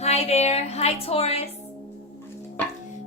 Hi there. Hi, Taurus.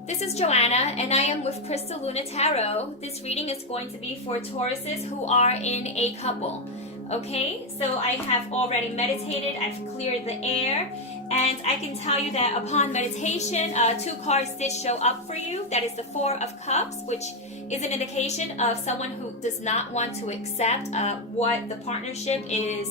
This is Joanna, and I am with Crystal Luna Tarot. This reading is going to be for Tauruses who are in a couple. Okay, so I have already meditated, I've cleared the air, and I can tell you that upon meditation, two cards did show up for you. That is the Four of Cups, which is an indication of someone who does not want to accept what the partnership is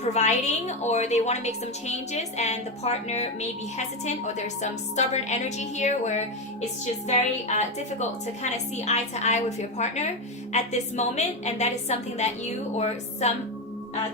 providing, or they want to make some changes and the partner may be hesitant, or there's some stubborn energy here where it's just very difficult to kind of see eye to eye with your partner at this moment, and that is something that you or some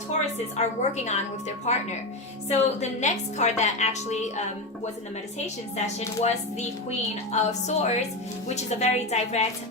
Tauruses are working on with their partner. So the next card that actually was in the meditation session was the Queen of Swords, which is a very direct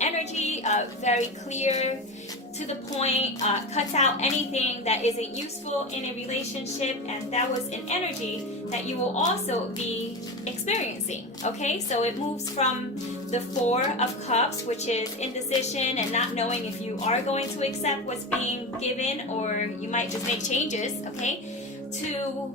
energy, very clear, to the point, cuts out anything that isn't useful in a relationship, and that was an energy that you will also be experiencing. Okay, so it moves from the Four of Cups, which is indecision and not knowing if you are going to accept what's being given, or you might just make changes, okay, to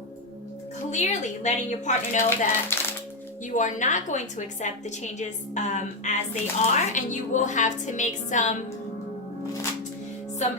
clearly letting your partner know that you are not going to accept the changes as they are, and you will have to make some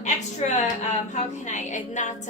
extra, how can I, not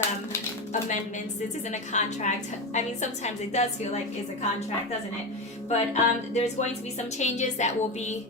amendments. This isn't a contract. I mean, sometimes it does feel like it's a contract, doesn't it? But there's going to be some changes that will be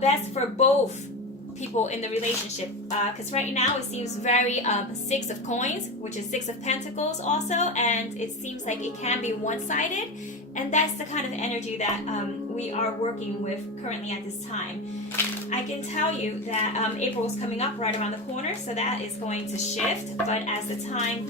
best for both people in the relationship. Because right now it seems very Six of Coins, which is Six of Pentacles also, and it seems like it can be one-sided. And that's the kind of energy that we are working with currently at this time. I can tell you that April is coming up right around the corner, so that is going to shift. But as the time,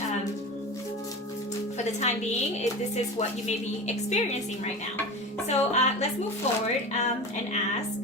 for the time being, this is what you may be experiencing right now. So let's move forward and ask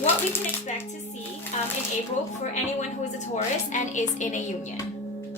what we can expect to see in April for anyone who is a Taurus and is in a union.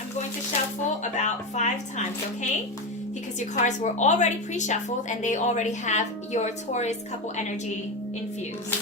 I'm going to shuffle about 5 times, okay? Because your cards were already pre-shuffled and they already have your Taurus couple energy infused.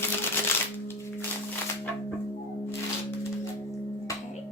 Okay.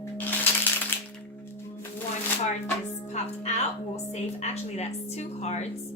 1 card just popped out. We'll save, actually that's 2 cards.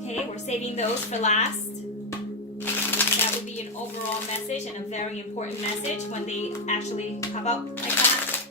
Okay, we're saving those for last. That would be an overall message and a very important message when they actually pop up like that.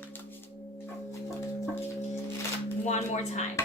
1 more time.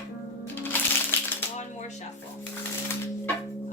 Shuffle.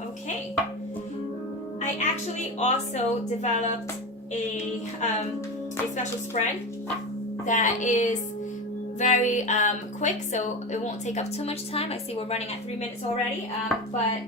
Okay. I actually also developed a special spread that is very quick, so it won't take up too much time. I see we're running at 3 minutes already, but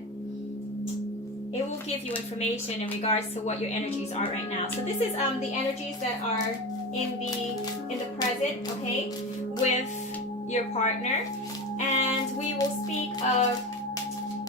it will give you information in regards to what your energies are right now. So this is the energies that are in the present, okay, with your partner, and we will speak of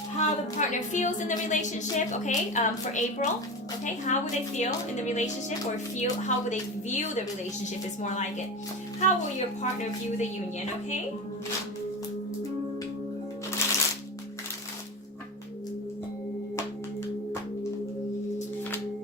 how the partner feels in the relationship, okay, for April, okay, how would they feel in the relationship, or how would they view the relationship is more like it. How will your partner view the union, okay?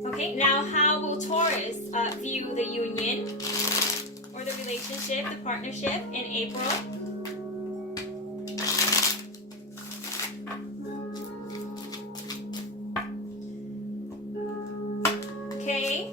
Okay, now how will Taurus view the union or the relationship, the partnership in April? Okay,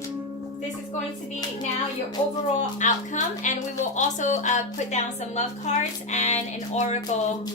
this is going to be now your overall outcome, and we will also put down some love cards and an oracle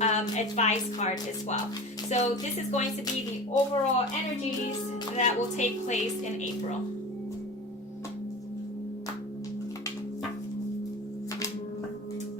advice card as well. So this is going to be the overall energies that will take place in April.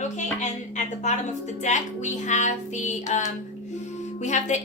Okay, and at the bottom of the deck we have the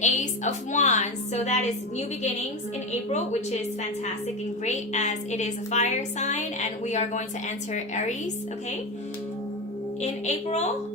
Ace of Wands, so that is new beginnings in April, which is fantastic and great as it is a fire sign and we are going to enter Aries, okay, in April,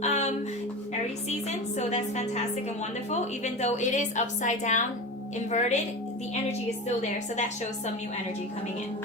Aries season, so that's fantastic and wonderful. Even though it is upside down, inverted, the energy is still there, so that shows some new energy coming in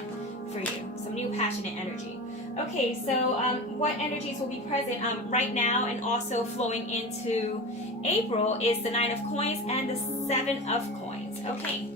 for you, some new passionate energy. Okay, so what energies will be present right now and also flowing into April is the 9 of Coins and the 7 of Coins. Okay.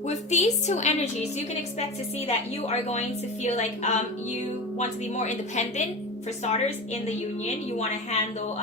With these two energies, you can expect to see that you are going to feel like you want to be more independent for starters, in the union. You want to handle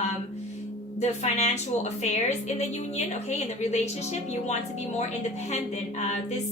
the financial affairs in the union, okay? In the relationship, you want to be more independent. This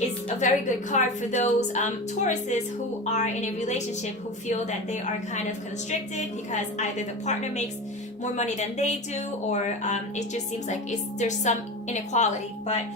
is a very good card for those Tauruses who are in a relationship who feel that they are kind of constricted because either the partner makes more money than they do, or it just seems like there's some inequality. But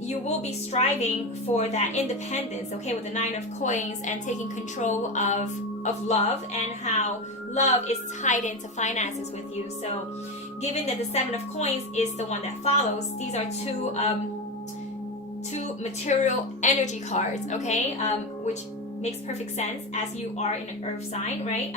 you will be striving for that independence, okay, with the Nine of Coins, and taking control of love, and how love is tied into finances with you. So given that the Seven of Coins is the one that follows, these are two material energy cards, okay, which makes perfect sense as you are in an earth sign, right?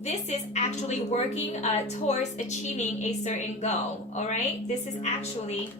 This is actually working towards achieving a certain goal, all right? This is actually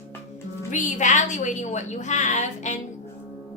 reevaluating what you have, and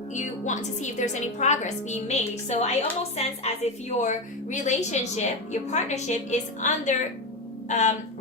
you want to see if there's any progress being made. So I almost sense as if your relationship, your partnership is under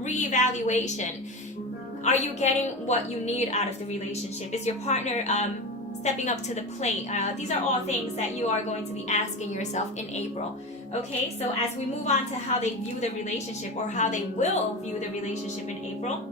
reevaluation. Are you getting what you need out of the relationship? Is your partner stepping up to the plate? These are all things that you are going to be asking yourself in April. Okay, so as we move on to how they view the relationship, or how they will view the relationship in April,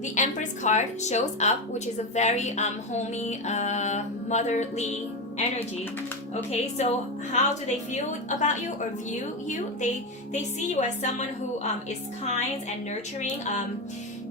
the Empress card shows up, which is a very homey, motherly energy. Okay, so how do they feel about you or view you? They see you as someone who is kind and nurturing,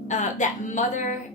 that mother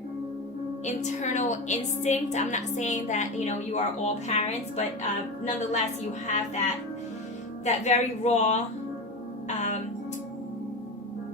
internal instinct. I'm not saying that you are all parents, but nonetheless you have that very raw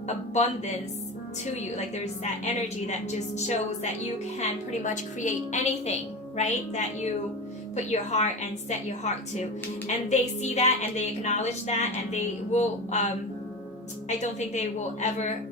abundance to you. Like there's that energy that just shows that you can pretty much create anything, right, that you put your heart and set your heart to. And they see that and they acknowledge that, and they will I don't think they will ever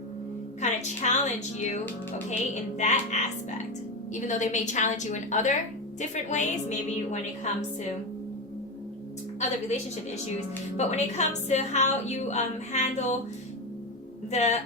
kind of challenge you, okay, in that aspect, even though they may challenge you in other different ways, maybe when it comes to other relationship issues. But when it comes to how you handle the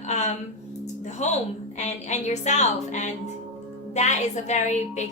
home and yourself, and that is a very big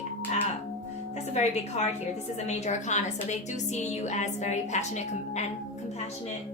that's a very big card here. This is a major arcana, so they do see you as very passionate and compassionate.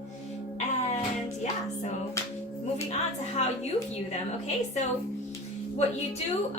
And yeah, so moving on to how you view them. Okay, so what you do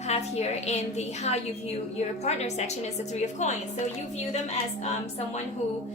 have here in the how you view your partner section is the Three of Coins. So you view them as someone who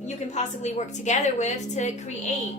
you can possibly work together with to create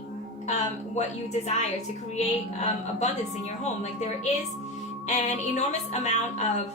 what you desire, to create abundance in your home. Like there is an enormous amount of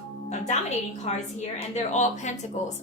dominating cards here, and they're all pentacles,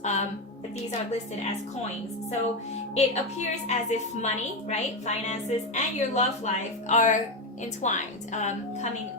but these are listed as coins. So it appears as if money, right, finances, and your love life are entwined, coming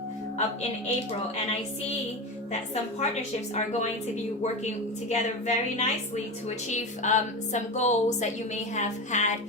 up in April. And I see that some partnerships are going to be working together very nicely to achieve some goals that you may have had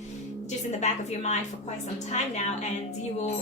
just in the back of your mind for quite some time now, and you will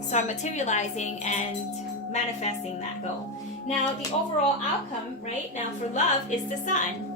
start materializing and manifesting that goal. Now the overall outcome right now for love is the Sun.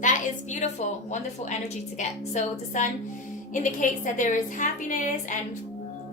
That is beautiful, wonderful energy to get. So the Sun indicates that there is happiness and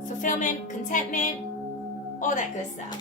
fulfillment, contentment, all that good stuff.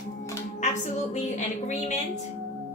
Absolutely an agreement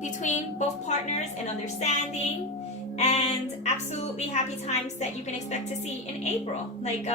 between both partners and understanding, and absolutely happy times that you can expect to see in April. Like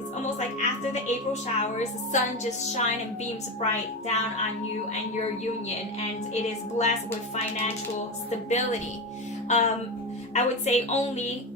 it's almost like after the April showers, the sun just shines and beams bright down on you and your union, and it is blessed with financial stability. I would say only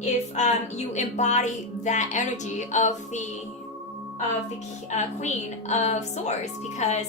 if you embody that energy of the Queen of Swords, because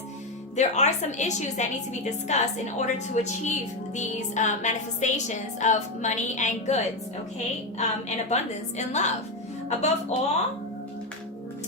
there are some issues that need to be discussed in order to achieve these manifestations of money and goods, okay, and abundance in love. Above all,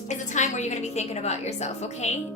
it's a time where you're going to be thinking about yourself, okay?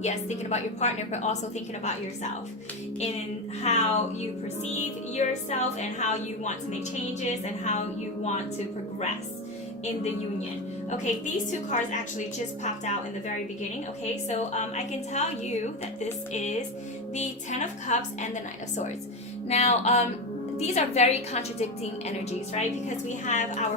Yes, thinking about your partner, but also thinking about yourself in how you perceive yourself and how you want to make changes and how you want to progress in the union. Okay, these two cards actually just popped out in the very beginning. Okay, so I can tell you that this is the Ten of Cups and the Nine of Swords. Now, these are very contradicting energies, right? Because we have our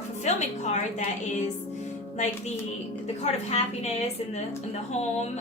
fulfillment card that is like the card of happiness in the home,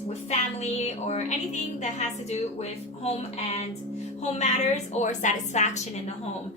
with family or anything that has to do with home and home matters or satisfaction in the home.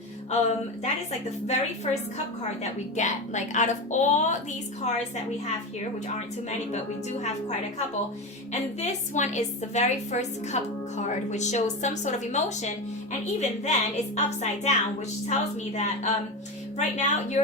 That is like the very first cup card that we get. Like out of all these cards that we have here, which aren't too many, but we do have quite a couple. And this one is the very first cup card, which shows some sort of emotion. And even then, it's upside down, which tells me that right now you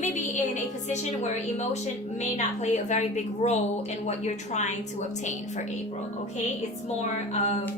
may be in a position where emotion may not play a very big role in what you're trying to obtain for April, okay? It's more of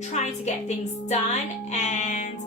trying to get things done and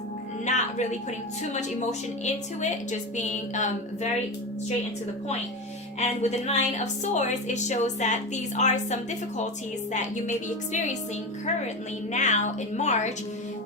not really putting too much emotion into it, just being very straight and to the point. And with the Nine of Swords, it shows that these are some difficulties that you may be experiencing currently now in March,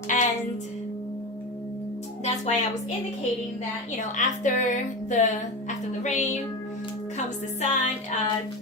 and that's why I was indicating that, you know, after the rain comes the sun.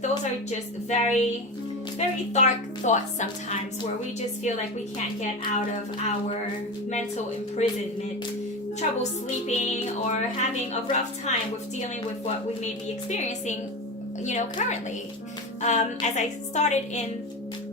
Those are just very, very dark thoughts sometimes, where we just feel like we can't get out of our mental imprisonment, trouble sleeping, or having a rough time with dealing with what we may be experiencing, you know, currently. As I started in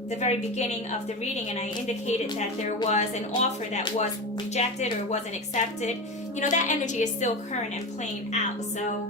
the very beginning of the reading and I indicated that there was an offer that was rejected or wasn't accepted, you know, that energy is still current and playing out. So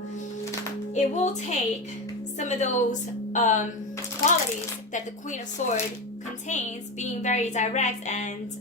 it will take some of those qualities that the Queen of Swords contains, being very direct and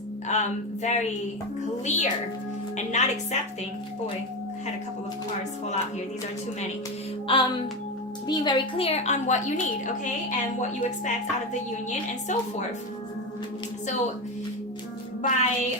very clear and not accepting. Boy, I had a couple of cards fall out here. These are too many. Being very clear on what you need, okay, and what you expect out of the union and so forth. So by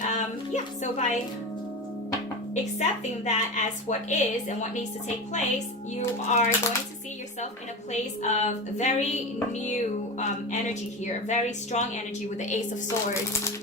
accepting that as what is and what needs to take place, you are going to see yourself in a place of very new energy here, very strong energy with the Ace of Swords.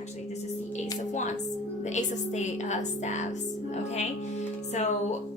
Actually, this is the Ace of Wands, the Ace of Staves, okay? So,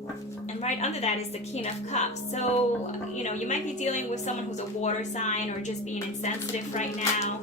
and right under that is the King of Cups. So, you know, you might be dealing with someone who's a water sign or just being insensitive right now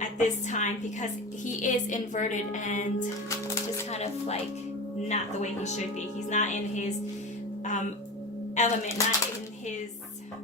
at this time, because he is inverted and just kind of like not the way he should be. He's not in his element, not in his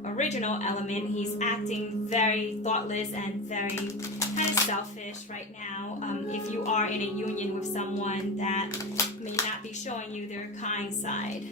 original element. He's acting very thoughtless and very kind of selfish right now. If you are in a union with someone that may not be showing you their kind side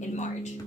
in March.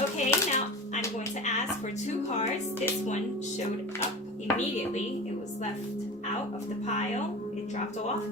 Okay, now I'm going to ask for 2 cards. This one showed up immediately. It was left out of the pile. It dropped off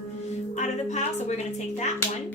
out of the pile, so we're going to take that one.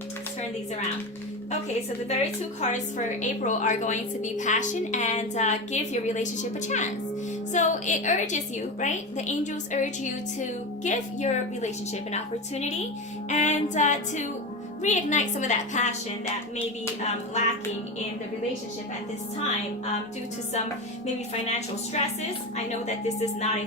Let's turn these around. Okay, so the very 2 cards for April are going to be passion and give your relationship a chance. So it urges you, right? The angels urge you to give your relationship an opportunity and to reignite some of that passion that may be lacking in the relationship at this time due to some maybe financial stresses. I know that this is not a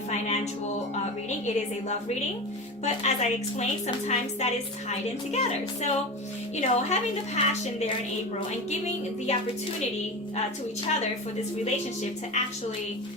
financial reading, it is a love reading, but as I explained, sometimes that is tied in together. So, you know, having the passion there in April and giving the opportunity to each other for this relationship to actually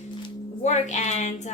work and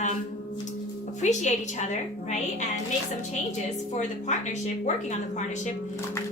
appreciate each other, right, and make some changes for the partnership, working on the partnership,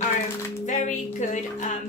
are very good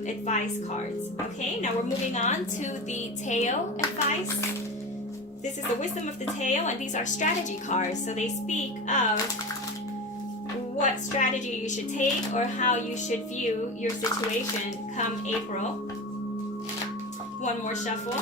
advice cards. Okay, now we're moving on to the tail advice. This is the wisdom of the tail, and these are strategy cards. So they speak of what strategy you should take or how you should view your situation come April. One more shuffle.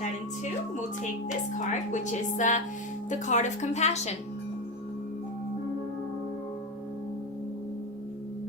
That in 2. We'll take this card, which is the card of compassion.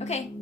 Okay,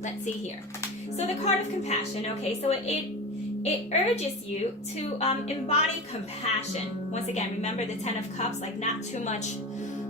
let's see here. So the card of compassion, okay, so it urges you to embody compassion. Once again, remember the 10 of Cups, like not too much,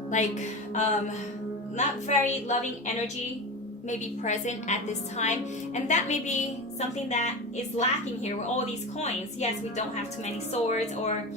like not very loving energy may be present at this time, and that may be something that is lacking here with all these coins. Yes, we don't have too many swords, or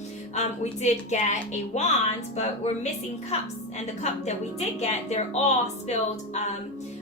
we did get a wand, but we're missing cups, and the cup that we did get, they're all spilled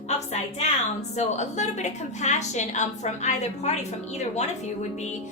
upside down. So a little bit of compassion from either party, from either one of you, would be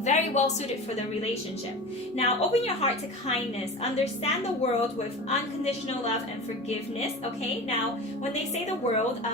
very well suited for the relationship. Now open your heart to kindness, understand the world with unconditional love and forgiveness. Okay, now when they say the world,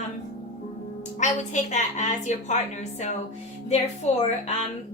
I would take that as your partner. So therefore,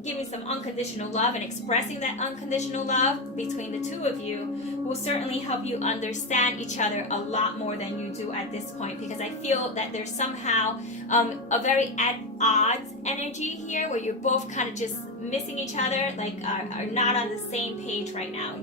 giving some unconditional love and expressing that unconditional love between the two of you will certainly help you understand each other a lot more than you do at this point, because I feel that there's somehow a very at odds energy here where you're both kind of just missing each other, like are not on the same page right now.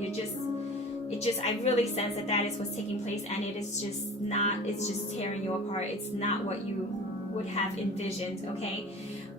I really sense that is what's taking place, and it's just tearing you apart. It's not what you would have envisioned, okay?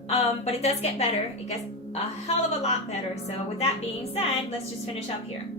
But it does get better. It gets a hell of a lot better. So with that being said, let's just finish up here.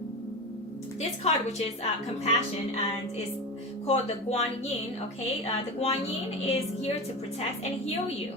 This card, which is compassion and is called the Guan Yin, okay? The Guan Yin is here to protect and heal you,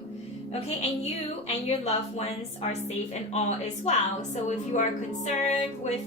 okay? And you and your loved ones are safe and all as well. So if you are concerned with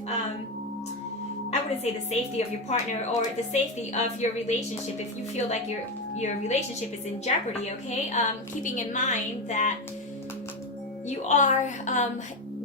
I wouldn't say the safety of your partner or the safety of your relationship, if you feel like your relationship is in jeopardy, okay, keeping in mind that you are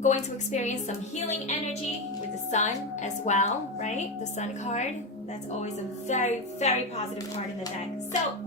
going to experience some healing energy with the sun as well, right? The sun card, that's always a very, very positive card in the deck. So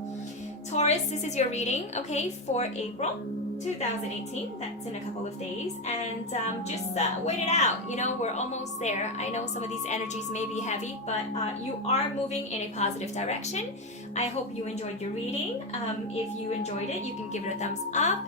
Taurus, this is your reading, okay, for April 2018. That's in a couple of days, and just wait it out. You know, we're almost there. I know some of these energies may be heavy, but you are moving in a positive direction. I hope you enjoyed your reading. If you enjoyed it, you can give it a thumbs up,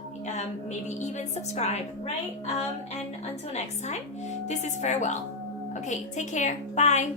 maybe even subscribe, right? And until next time, this is farewell. Okay, take care. Bye.